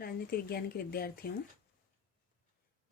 राजनीति विज्ञान के विद्यार्थियों,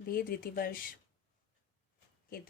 BA द्वितीय वर्ष के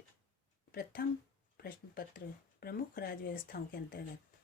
प्रथम प्रश्न पत्र प्रमुख राज्य व्यवस्थाओं के अंतर्गत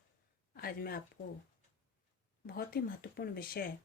आज मैं आपको बहुत ही महत्वपूर्ण विषय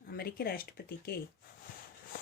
अमेरिकी राष्ट्रपति के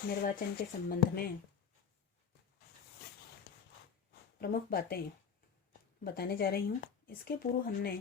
निर्वाचन के संबंध में प्रमुख बातें बताने जा रही हूँ। इसके पूर्व हमने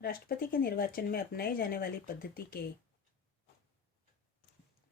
राष्ट्रपति के निर्वाचन में अपनाई जाने वाली पद्धति के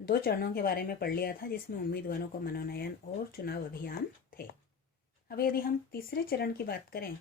2 चरणों के बारे में पढ़ लिया था, जिसमें उम्मीदवारों को मनोनयन और चुनाव अभियान थे। अब यदि हम तीसरे चरण की बात करें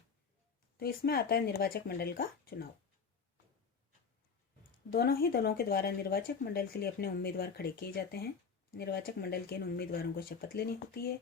तो इसमें आता है निर्वाचक मंडल का चुनाव। दोनों ही दलों के द्वारा निर्वाचक मंडल के लिए अपने उम्मीदवार खड़े किए जाते हैं। निर्वाचक मंडल के इन उम्मीदवारों को शपथ लेनी होती है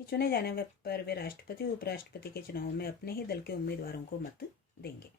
कि चुने जाने पर वे राष्ट्रपति और उपराष्ट्रपति के चुनाव में अपने ही दल के उम्मीदवारों को मत देंगे।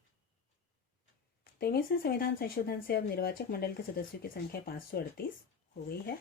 23वें संविधान संशोधन से अब निर्वाचक मंडल के सदस्यों की संख्या 538 हो गई है।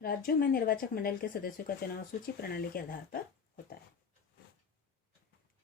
राज्यों में निर्वाचक मंडल के सदस्यों का चुनाव सूची प्रणाली के आधार पर होता है।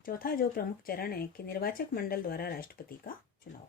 चौथा जो प्रमुख चरण है कि निर्वाचक मंडल द्वारा राष्ट्रपति का चुनाव।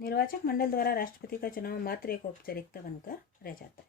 निर्वाचक मंडल द्वारा राष्ट्रपति का चुनाव मात्र एक औपचारिकता बनकर रह जाता है।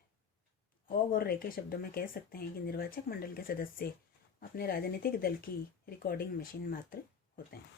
और रे के शब्दों में कह सकते हैं कि निर्वाचक मंडल के सदस्य अपने राजनीतिक दल की रिकॉर्डिंग मशीन मात्र होते हैं।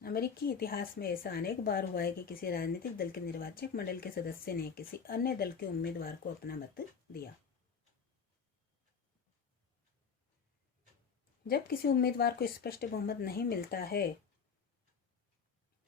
अमेरिकी इतिहास में ऐसा अनेक बार हुआ है कि किसी राजनीतिक दल के निर्वाचक मंडल के सदस्य ने किसी अन्य दल के उम्मीदवार को अपना मत दिया। जब किसी उम्मीदवार को स्पष्ट बहुमत नहीं मिलता है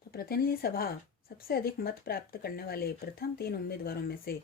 तो प्रतिनिधि सभा सबसे अधिक मत प्राप्त करने वाले प्रथम 3 उम्मीदवारों में से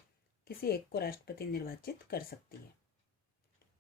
किसी एक को राष्ट्रपति निर्वाचित कर सकती है।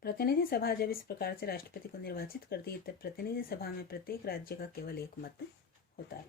प्रतिनिधि सभा जब इस प्रकार से राष्ट्रपति को निर्वाचित करती है तब प्रतिनिधि सभा में प्रत्येक राज्य का केवल एक मत होता है।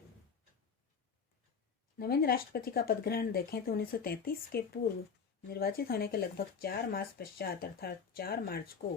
नवीन राष्ट्रपति का पदग्रहण देखें तो 1933 के पूर्व निर्वाचित होने के लगभग 4 मास पश्चात अर्थात 4 मार्च को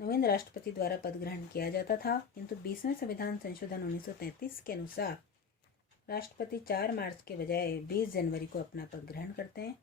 नवीन राष्ट्रपति द्वारा पदग्रहण किया जाता था, किंतु 20वें संविधान संशोधन 1933 के अनुसार राष्ट्रपति 4 मार्च के बजाय 20 जनवरी को अपना पद ग्रहण करते हैं।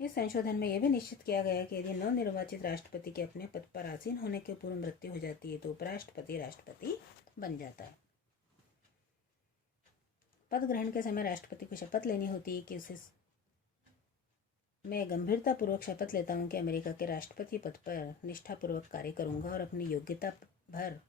इस संशोधन में यह भी निश्चित किया गया कि यदि नवनिर्वाचित राष्ट्रपति के अपने पद पर आसीन होने के पूर्व मृत्यु हो जाती है तो उपराष्ट्रपति राष्ट्रपति बन जाता है। पद ग्रहण के समय राष्ट्रपति को शपथ लेनी होती है कि उसे मैं गंभीरतापूर्वक शपथ लेता हूं कि अमेरिका के राष्ट्रपति पद पर निष्ठापूर्वक कार्य करूंगा और अपनी योग्यता भर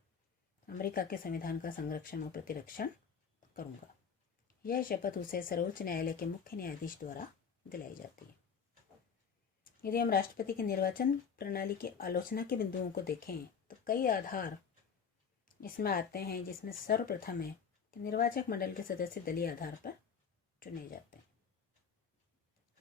अमेरिका के संविधान का संरक्षण और प्रतिरक्षण करूंगा। यह शपथ उसे सर्वोच्च न्यायालय के मुख्य न्यायाधीश द्वारा दिलाई जाती है। यदि हम राष्ट्रपति के निर्वाचन प्रणाली की आलोचना के बिंदुओं को देखें तो कई आधार इसमें आते हैं, जिसमें सर्वप्रथम है कि निर्वाचक मंडल के सदस्य दलीय आधार पर चुने जाते हैं,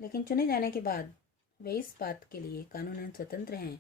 लेकिन चुने जाने के बाद वे इस बात के लिए कानूनन स्वतंत्र हैं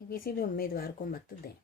कि किसी भी उम्मीदवार को मत दें।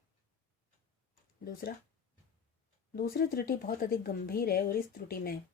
दूसरी त्रुटि बहुत अधिक गंभीर है और इस त्रुटि में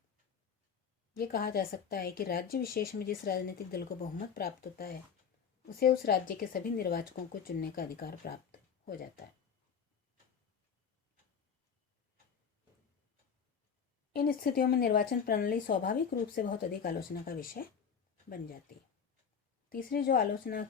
यह कहा जा सकता है कि राज्य विशेष में जिस राजनीतिक दल को बहुमत प्राप्त होता है उसे उस राज्य के सभी निर्वाचकों को चुनने का अधिकार प्राप्त हो जाता है। इन स्थितियों में निर्वाचन प्रणाली स्वाभाविक रूप से बहुत अधिक आलोचना का विषय बन जाती है। तीसरी जो आलोचना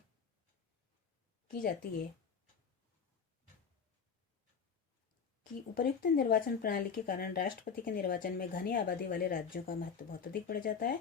की जाती है कि उपर्युक्त निर्वाचन प्रणाली के कारण राष्ट्रपति के निर्वाचन में घनी आबादी वाले राज्यों का महत्व बहुत अधिक बढ़ जाता है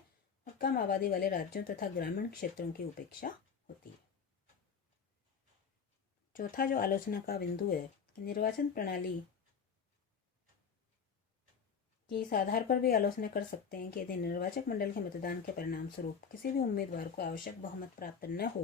और कम आबादी वाले राज्यों तथा ग्रामीण क्षेत्रों की उपेक्षा होती है। चौथा जो आलोचना का बिंदु है कि निर्वाचन प्रणाली कि इस आधार पर भी आलोचना कर सकते हैं कि यदि निर्वाचक मंडल के मतदान के परिणाम स्वरूप किसी भी उम्मीदवार को आवश्यक बहुमत प्राप्त न हो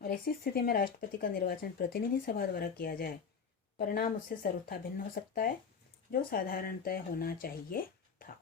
और ऐसी स्थिति में राष्ट्रपति का निर्वाचन प्रतिनिधि सभा द्वारा किया जाए, परिणाम उससे सर्वथा भिन्न हो सकता है, जो साधारणतः होना चाहिए था।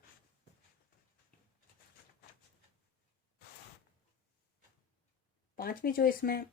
पांचवी जो इसमें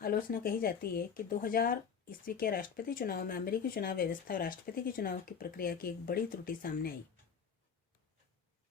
आलोचना कही जाती है कि 2000 ईस्वी के राष्ट्रपति चुनाव में अमेरिकी चुनाव व्यवस्था और राष्ट्रपति के चुनाव की प्रक्रिया की एक बड़ी त्रुटि सामने आई।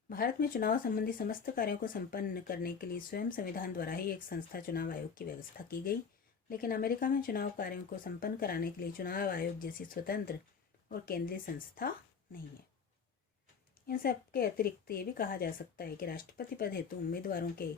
भारत में चुनाव संबंधी समस्त कार्यों को संपन्न करने के लिए स्वयं संविधान द्वारा ही एक संस्था चुनाव आयोग की व्यवस्था की गई, लेकिन अमेरिका में चुनाव कार्यों को संपन्न कराने के लिए चुनाव आयोग जैसी स्वतंत्र और केंद्रीय संस्था नहीं है। इन सब के अतिरिक्त ये भी कहा जा सकता है कि राष्ट्रपति पद हेतु उम्मीदवारों के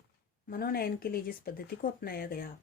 मनोनयन के लिए जिस पद्धति को अपनाया गया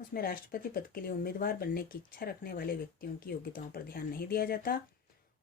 उसमें राष्ट्रपति पद के लिए उम्मीदवार बनने की इच्छा रखने वाले व्यक्तियों की योग्यताओं पर ध्यान नहीं दिया जाता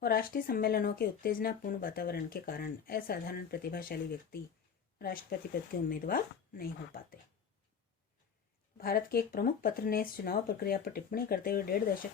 और राष्ट्रीय सम्मेलनों के उत्तेजनापूर्ण वातावरण के कारण असाधारण प्रतिभाशाली व्यक्ति राष्ट्रपति पद के उम्मीदवार नहीं हो पाते। भारत के एक प्रमुख पत्र ने इस चुनाव प्रक्रिया पर टिप्पणी करते हुए 1.5 दशक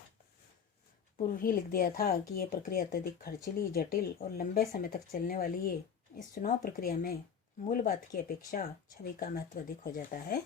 पूर्व ही लिख दिया था कि यह प्रक्रिया अत्यधिक खर्चीली, जटिल और लंबे समय तक चलने वाली है। इस चुनाव प्रक्रिया में मूल बात की अपेक्षा छवि का महत्व अधिक हो जाता है।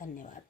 धन्यवाद।